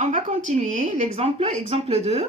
On va continuer l'exemple, exemple 2.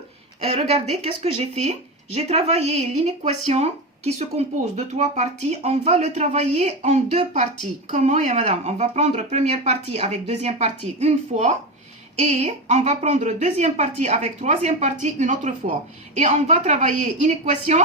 Regardez, qu'est-ce que j'ai fait? J'ai travaillé l'inéquation qui se compose de 3 parties. On va le travailler en 2 parties. Comment, ya madame? On va prendre première partie avec deuxième partie une fois. Et on va prendre deuxième partie avec troisième partie une autre fois. Et on va travailler une équation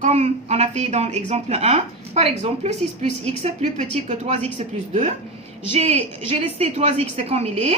comme on a fait dans l'exemple 1. Par exemple, 6 plus x plus petit que 3x plus 2. J'ai laissé 3x comme il est.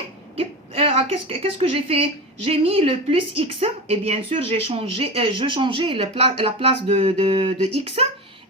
Qu'est-ce que j'ai fait? J'ai mis le plus x et bien sûr je changeais la place de x.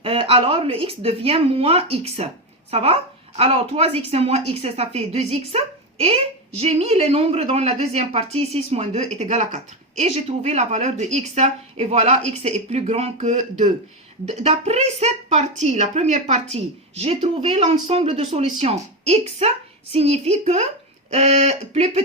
Alors le x devient moins x. Ça va? Alors 3x moins x, ça fait 2x. Et j'ai mis les nombres dans la deuxième partie. 6 moins 2 est égal à 4. Et j'ai trouvé la valeur de x. Et voilà, x est plus grand que 2. D'après cette partie, la première partie, j'ai trouvé l'ensemble de solutions. X signifie que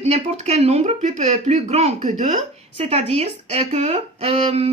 n'importe quel nombre plus grand que 2, c'est-à-dire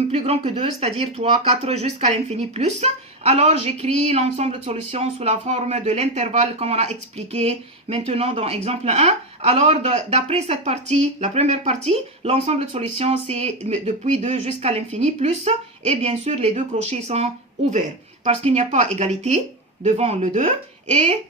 plus grand que 2, c'est-à-dire 3, 4 jusqu'à l'infini plus. Alors j'écris l'ensemble de solutions sous la forme de l'intervalle comme on a expliqué maintenant dans exemple 1. Alors d'après cette partie, la première partie, l'ensemble de solutions c'est depuis 2 jusqu'à l'infini plus, et bien sûr les deux crochets sont ouverts parce qu'il n'y a pas égalité devant le 2 et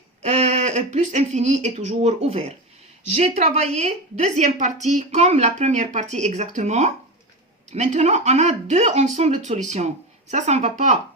plus infini est toujours ouvert. J'ai travaillé deuxième partie comme la première partie exactement. Maintenant, on a 2 ensembles de solutions. Ça ne va pas.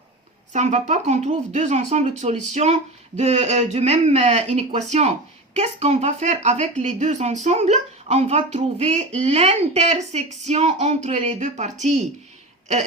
Ça ne va pas qu'on trouve 2 ensembles de solutions de même inéquation. Qu'est-ce qu'on va faire avec les 2 ensembles? On va trouver l'intersection entre les 2 parties.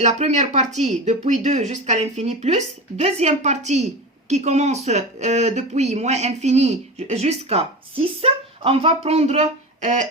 La première partie depuis 2 jusqu'à l'infini plus. Deuxième partie qui commence depuis moins infini jusqu'à 6. On va prendre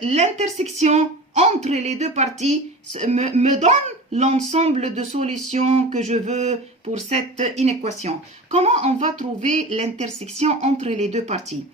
l'intersection entre les 2 parties, me donne l'ensemble de solutions que je veux pour cette inéquation. Comment on va trouver l'intersection entre les 2 parties?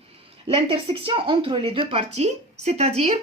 L'intersection entre les 2 parties, c'est-à-dire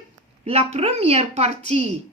la première partie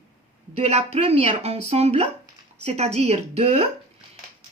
de la première ensemble, c'est-à-dire 2,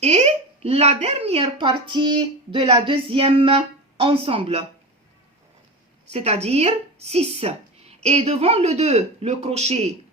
et la dernière partie de la deuxième ensemble, c'est-à-dire 6. Et devant le 2, le crochet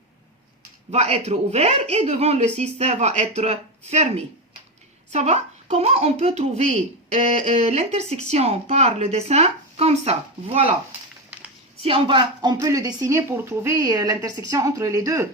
va être ouvert et devant le 6 va être fermé. Ça va? Comment on peut trouver l'intersection par le dessin? Comme ça, voilà. Si on peut le dessiner pour trouver l'intersection entre les deux.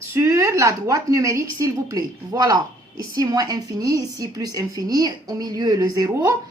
Sur la droite numérique, s'il vous plaît. Voilà. Ici, moins infini, ici, plus infini. Au milieu, le 0.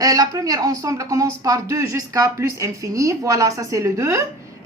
La première ensemble commence par 2 jusqu'à plus infini. Voilà, ça c'est le 2.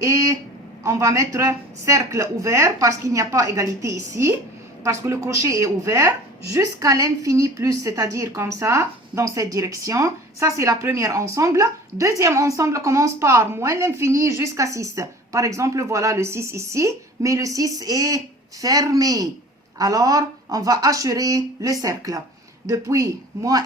Et on va mettre cercle ouvert parce qu'il n'y a pas égalité ici. Parce que le crochet est ouvert jusqu'à l'infini plus, c'est-à-dire comme ça, dans cette direction. Ça c'est la première ensemble. Deuxième ensemble commence par moins l'infini jusqu'à 6. Par exemple, voilà le 6 ici. Mais le 6 est fermé. Alors, on va hacher le cercle. Depuis moins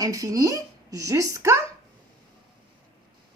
infini jusqu'à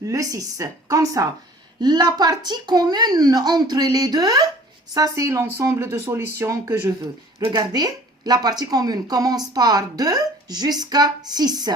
le 6. Comme ça. La partie commune entre les deux, ça c'est l'ensemble de solutions que je veux. Regardez, la partie commune commence par 2 jusqu'à 6.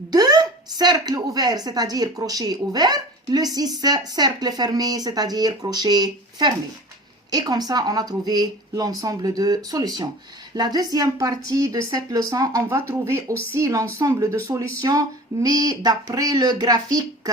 2 cercles ouverts, c'est-à-dire crochet ouvert. Le 6 cercle fermé, c'est-à-dire crochet fermé. Et comme ça, on a trouvé l'ensemble de solutions. La deuxième partie de cette leçon, on va trouver aussi l'ensemble de solutions, mais d'après le graphique.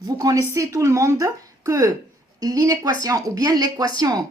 Vous connaissez tout le monde que l'inéquation ou bien l'équation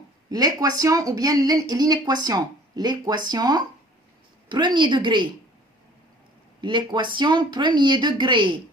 premier degré. L'équation premier degré.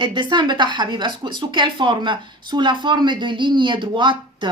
الدسام بتاعها بيبقى sous quelle forme? Sous la forme de ligne droite.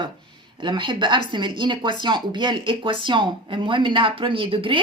لما احب ارسم الانيكواسيون ou bien l'équation المهم انها premier degré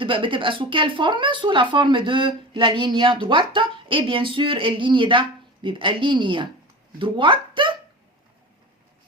بتبقى sous quelle forme? Sous la forme de la ligne droite. Et bien sûr الligne ده بيبقى ligne droite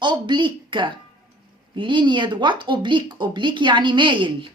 oblique. ligne droite oblique يعني مايل.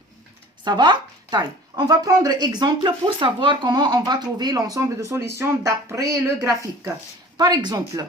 Ça va? طيب. On va prendre exemple pour savoir comment on va trouver l'ensemble de solutions d'après le graphique. Par exemple,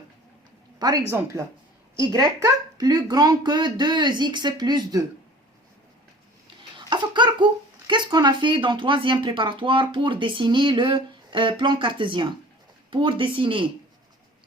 y plus grand que 2x plus 2. أفكركم, qu'est-ce qu'on a fait dans troisième préparatoire pour dessiner le plan cartésien? Pour dessiner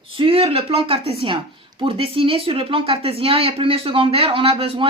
sur le plan cartésien. Pour dessiner sur le plan cartésien et premier secondaire, on a besoin